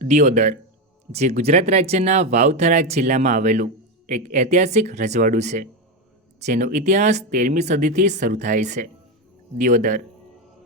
દિયોદર, જે ગુજરાત રાજ્યના વાવથરા જિલ્લામાં આવેલું એક ઐતિહાસિક રજવાડું છે, જેનો ઇતિહાસ 13મી સદીથી શરૂ થાય છે. દિયોદર,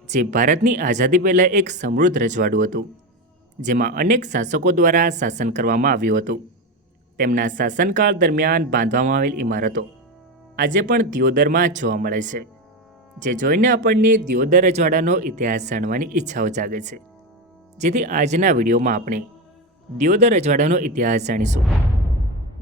જે ભારતની આઝાદી પહેલાં એક સમૃદ્ધ રજવાડું હતું, જેમાં અનેક શાસકો દ્વારા શાસન કરવામાં આવ્યું હતું. તેમના શાસનકાળ દરમિયાન બાંધવામાં આવેલ ઇમારતો આજે પણ દિયોદરમાં જોવા મળે છે, જે જોઈને આપણને દિયોદર રજવાડાનો ઇતિહાસ જાણવાની ઈચ્છાઓ જાગે છે. જેથી આજના વિડીયોમાં આપણે દિયોદર રજવાડાનો ઇતિહાસ જાણીશું.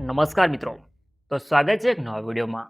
નમસ્કાર મિત્રો, તો સ્વાગત છે એક નવા વિડીયોમાં.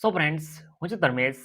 સો ફ્રેન્ડ્સ, હું છું ધર્મેશ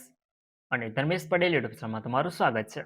અને ધર્મેશ પટેલ યુટ્યુબ ચેનલમાં તમારું સ્વાગત છે.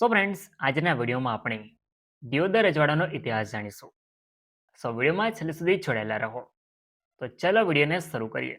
સો ફ્રેન્ડ્સ, આજના વિડીયોમાં આપણે દિયોદર રજવાડાનો ઇતિહાસ જાણીશું. સો વિડીયોમાં છેલ્લે સુધી જોડાયેલા રહો. તો ચાલો વિડીયોને શરૂ કરીએ.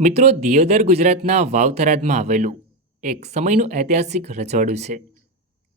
મિત્રો, દિયોદર ગુજરાતના વાવ-થરાદમાં આવેલું એક સમયનું ઐતિહાસિક રજવાડું છે,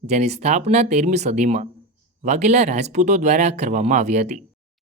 જેની સ્થાપના 13મી સદીમાં વાઘેલા રાજપૂતો દ્વારા કરવામાં આવી હતી.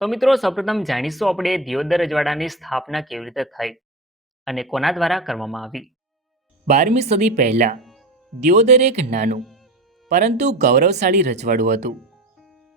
તો મિત્રો, સૌપ્રથમ જાણીશું આપણે દિયોદર રજવાડાની સ્થાપના કેવી રીતે થઈ અને કોના દ્વારા કરવામાં આવી. 12મી સદી પહેલા દિયોદર એક નાનું પરંતુ ગૌરવશાળી રજવાડું હતું.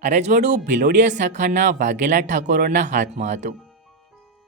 આ રજવાડું ભિલોડિયા શાખાના વાઘેલા ઠાકોરોના હાથમાં હતું,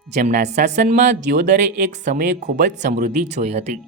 જેમના શાસનમાં દિયોદરે એક સમયે ખૂબ જ સમૃદ્ધિ જોઈ હતી.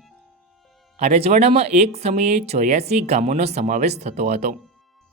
આ રજવાડામાં એક સમયે 84 ગામોનો સમાવેશ થતો હતો,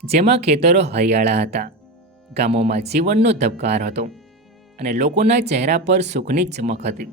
જેમાં ખેતરો હરિયાળા હતા, ગામોમાં જીવનનો ધબકાર હતો અને લોકોના ચહેરા પર સુખની ચમક હતી.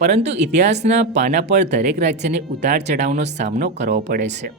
પરંતુ ઇતિહાસના પાના પર દરેક રાજ્યને ઉતાર ચઢાવનો સામનો કરવો પડે છે,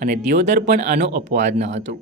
અને દિયોદર પણ આનો અપવાદ ન હતું.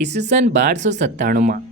ઈસવીસન 1297માં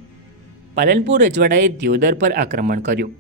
પાલનપુર રજવાડાએ દિયોદર પર આક્રમણ કર્યું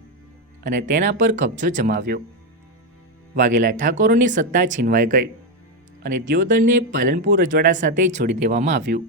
અને તેના પર કબજો જમાવ્યો. વાઘેલા ઠાકોરોની સત્તા છીનવાઈ ગઈ અને દિયોદરને પાલનપુર રજવાડા સાથે જોડી દેવામાં આવ્યું.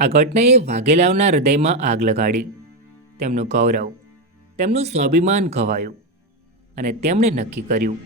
આ ઘટનાએ વાઘેલાઓના હૃદયમાં આગ લગાડી. તેમનું ગૌરવ, તેમનું સ્વાભિમાન ઘવાયું અને તેમણે નક્કી કર્યું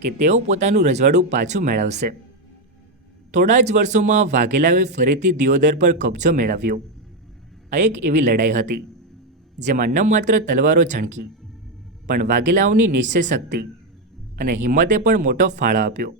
કે તેઓ પોતાનું રજવાડું પાછું મેળવશે. થોડા જ વર્ષોમાં વાઘેલાઓએ ફરીથી દિયોદર પર કબજો મેળવ્યો. આ એક એવી લડાઈ હતી જેમાં ન માત્ર તલવારો ઝણકી, પણ વાઘેલાઓની નિશ્ચય શક્તિ અને હિંમતે પણ મોટો ફાળો આપ્યો.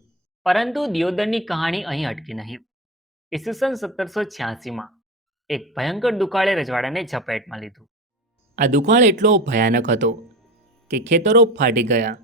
પરંતુ દિયોદરની કહાણી અહીં અટકી નહીં. ઈસવીસન 1786માં એક ભયંકર દુકાળે રજવાડાને ઝપેટમાં લીધું. આ દુકાળ એટલો ભયાનક હતો કે ખેતરો ફાટી ગયા,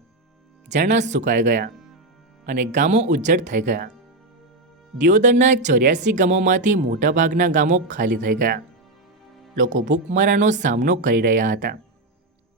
ઝરણા સુકાઈ ગયા અને ગામો ઉજ્જડ થઈ ગયા. દિયોદરના 84 ગામોમાંથી મોટાભાગના ગામો ખાલી થઈ ગયા. લોકો ભૂખમરાનો સામનો કરી રહ્યા હતા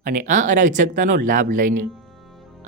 અને આ અરાજકતાનો લાભ લઈને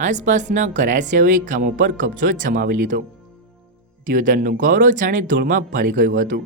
આસપાસના ગરાસિયાઓએ ગામો પર કબજો જમાવી લીધો. દિયોદરનું ગૌરવ જાણે ધૂળમાં ભળી ગયું હતું.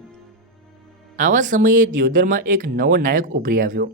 આવા સમયે દિયોદરમાં એક નવો નાયક ઉભરી આવ્યો,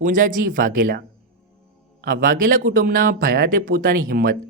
પૂંજાજી વાઘેલા. આ વાઘેલા કુટુંબના ભયાતે પોતાની હિંમત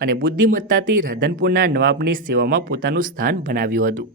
અને બુદ્ધિમત્તાથી રાધનપુરના નવાબની સેવામાં પોતાનું સ્થાન બનાવ્યું હતું.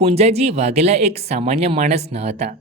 પૂંજાજી વાઘેલા એક સામાન્ય માણસ ન હતા.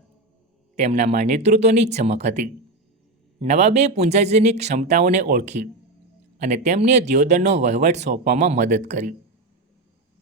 તેમનામાં નેતૃત્વની ચમક હતી. નવાબે પૂંજાજીની ક્ષમતાઓને ઓળખી અને તેમને દિયોદરનો વહીવટ સોંપવામાં મદદ કરી.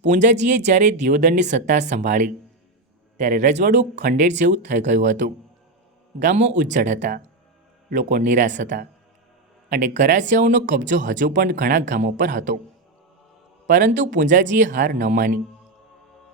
પૂંજાજીએ જ્યારે દિયોદરની સત્તા સંભાળી ત્યારે રજવાડું ખંડેર જેવું થઈ ગયું હતું. ગામો ઉજ્જડ હતા, લોકો નિરાશ હતા અને ગરાસિયાઓનો કબજો હજુ પણ ઘણા ગામો પર હતો. પરંતુ પૂંજાજીએ હાર ન માની.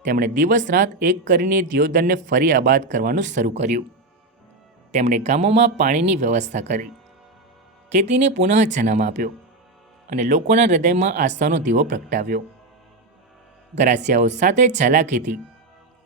તેમણે દિવસ રાત એક કરીને દિયોદરને ફરી આબાદ કરવાનું શરૂ કર્યું. તેમણે ગામોમાં પાણીની વ્યવસ્થા કરી, ખેતીને પુનઃ જન્મ આપ્યો અને લોકોના હૃદયમાં આસ્થાનો દીવો પ્રગટાવ્યો. ગરાસિયાઓ સાથે ચાલાકીથી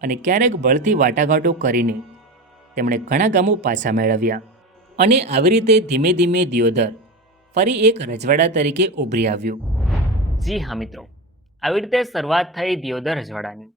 અને ક્યારેક બળથી વાટાઘાટો કરીને તેમણે ઘણા ગામો પાછા મેળવ્યા અને આવી રીતે ધીમે ધીમે દિયોદર ફરી એક રજવાડા તરીકે ઉભરી આવ્યું. જી હા મિત્રો, આવી રીતે શરૂઆત થઈ દિયોદર રજવાડાની.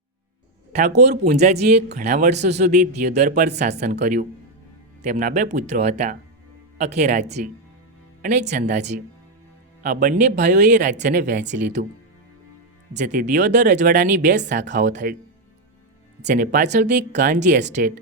ઠાકોર પૂંજાજીએ ઘણા વર્ષો સુધી દિયોદર પર શાસન કર્યું. તેમના 2 પુત્રો હતા, અખેરાજજી અને ચંદાજી. આ બંને ભાઈઓએ રાજ્યને વહેંચી લીધું, જેથી દિયોદર રજવાડાની 2 શાખાઓ થઈ, જેને પાછળથી કાનજી એસ્ટેટ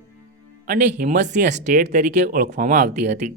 અને હિંમતસિંહ એસ્ટેટ તરીકે ઓળખવામાં આવતી હતી.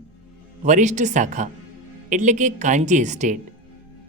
વરિષ્ઠ શાખા એટલે કે કાનજી એસ્ટેટ.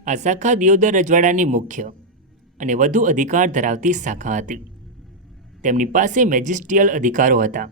આ શાખા દિયોદર રજવાડાની મુખ્ય અને વધુ અધિકાર ધરાવતી શાખા હતી. તેમની પાસે મેજિસ્ટ્રિયલ અધિકારો હતા,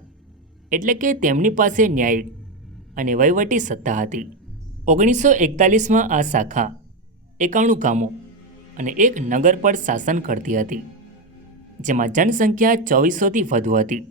એટલે કે તેમની પાસે ન્યાયિક અને વહીવટી સત્તા હતી. 1941માં આ શાખા 91 ગામો અને એક નગર પર શાસન કરતી હતી, જેમાં જનસંખ્યા 2400થી વધુ હતી.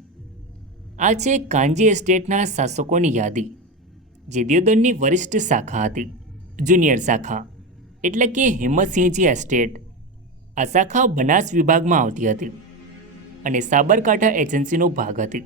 આ છે કાંજી એસ્ટેટના શાસકોની યાદી, જે દિયોદરની વરિષ્ઠ શાખા હતી. જુનિયર શાખા એટલે કે હિંમતસિંહજી એસ્ટેટ. આ શાખા બનાસ વિભાગમાં આવતી હતી અને સાબરકાંઠા એજન્સીનો ભાગ હતી.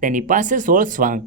તેની પાસે 16 સ્વાંગ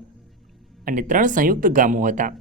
અને 3 સંયુક્ત ગામો હતા,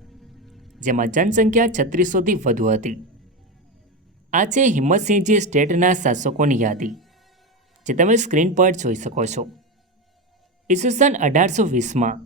જેમાં જનસંખ્યા 3600થી વધુ હતી. આ છે હિંમતસિંહજી એસ્ટેટના શાસકોની યાદી, જે તમે સ્ક્રીન પર જોઈ શકો છો. ઈસવીસન 1820માં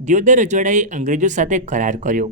દિયોદર રજવાડાએ અંગ્રેજો સાથે કરાર કર્યો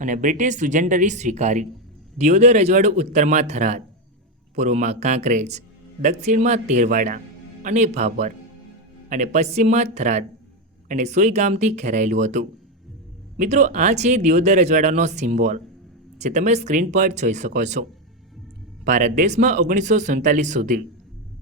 અને બ્રિટિશ સુજેન્ડરી સ્વીકારી. દિયોદર રજવાડું ઉત્તરમાં થરાદ, પૂર્વમાં કાંકરેજ, દક્ષિણમાં તેરવાડા અને ભાભર અને પશ્ચિમમાં થરાદ અને સોઈ ગામથી ઘેરાયેલું હતું. મિત્રો, આ છે દિયોદર રજવાડાનો સિમ્બોલ, જે તમે સ્ક્રીન પર જોઈ શકો છો. ભારત દેશમાં 1947 સુધી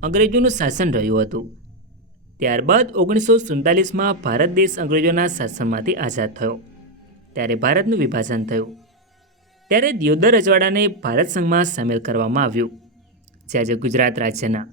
અંગ્રેજોનું શાસન રહ્યું હતું. ત્યારબાદ 1947માં ભારત દેશ અંગ્રેજોના શાસનમાંથી આઝાદ થયો. ત્યારે ભારતનું વિભાજન થયું. ત્યારે દિયોદર રજવાડાને ભારત સંઘમાં સામેલ કરવામાં આવ્યું, જે આજે ગુજરાત રાજ્યના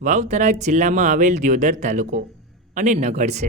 વાવ થરાદ જિલ્લામાં આવેલ દિયોદર તાલુકો અને નગર છે.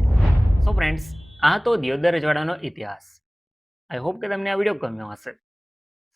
સો ફ્રેન્ડ્સ, આ તો દિયોદર રજવાડાનો ઇતિહાસ. આઈ હોપ કે તમને આ વિડીયો ગમ્યો હશે.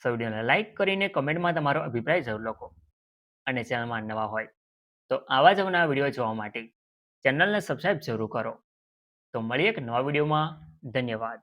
સો વિડીયોને લાઇક કરીને કમેન્ટમાં તમારો અભિપ્રાય જરૂર લખો. અને ચેનલમાં નવા હોય તો આવા જ નવા વિડીયો જોવા માટે ચેનલને સબસ્ક્રાઈબ જરૂર કરો. તો મળીએ એક નવા વિડીયોમાં. ધન્યવાદ.